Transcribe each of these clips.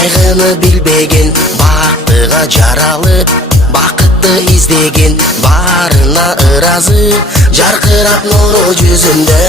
кайгыны билбеген, бактыга жаралып бакытты издеген, барына ыразы жаркырап нуру жүзүндө.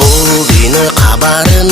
Бул күнү кабарын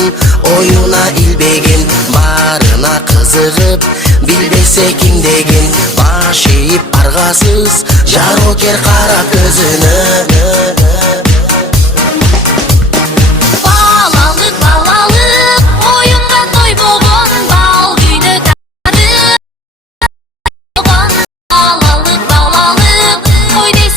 оюна илбеген, барына кызыгып билбесе ким деген, баш ийип аргасыз жарокер кара көзүнө.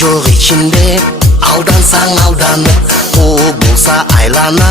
Жок ичинде алдансаң алданып, болса айлана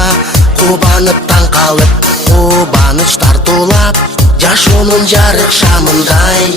кубанып таң калып, кубаныч тартуулап жашоонун жарык шамындай.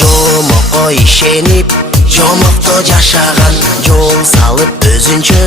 Жомокко ишенип жомокто жашаган, жол салып өзүнчө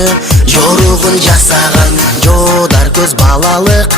жоругун жасаган, жодар көз балалык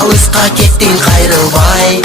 алыска кеттиң кайрылбай.